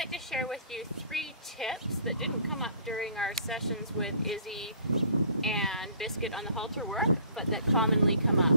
like to share with you 3 tips that didn't come up during our sessions with Izzy and Biscuit on the halter work, but that commonly come up.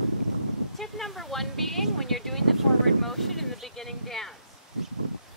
Tip number 1 being when you're doing the forward motion in the beginning dance.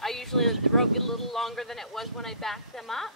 I usually let the rope get a little longer than it was when I backed them up.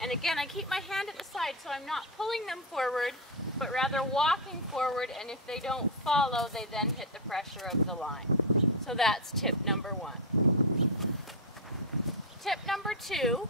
And again, I keep my hand at the side so I'm not pulling them forward, but rather walking forward, and if they don't follow, they then hit the pressure of the line. So that's tip number 1. Tip number 2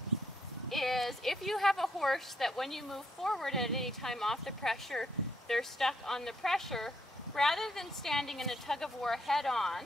is if you have a horse that when you move forward at any time off the pressure, they're stuck on the pressure, rather than standing in a tug-of-war head-on,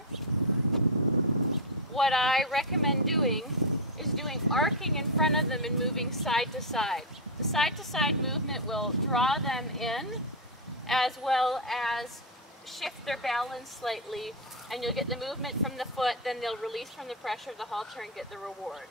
what I recommend doing is doing arcing in front of them and moving side to side. The side-to-side movement will draw them in as well as shift their balance slightly, and you'll get the movement from the foot, then they'll release from the pressure of the halter and get the reward.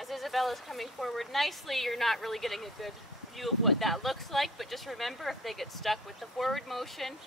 As Isabella's coming forward nicely, you're not really getting a good view of what that looks like, but just remember if they get stuck with the forward motion,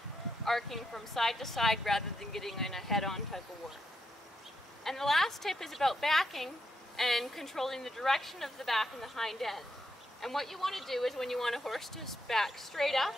arcing from side to side rather than getting in a head-on tug-of-war. And the last tip is about backing and controlling the direction of the back and the hind end. And what you want to do is when you want a horse to back straight up,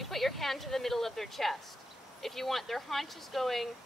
you put your hand to the middle of their chest. If you want their haunches going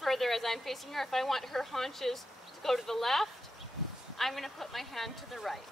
further as I'm facing her, if I want her haunches to go to the left, I'm going to put my hand to the right.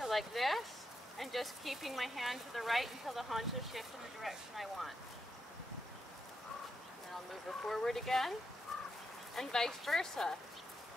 So like this, and just keeping my hand to the right until the haunches shift in the direction I want. And I'll move her forward again, and vice versa.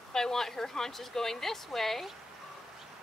If I want her haunches going this way,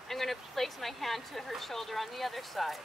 I'm going to place my hand to her shoulder on the other side.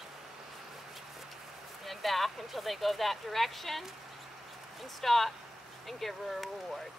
And back until they go that direction, and stop and give her a reward.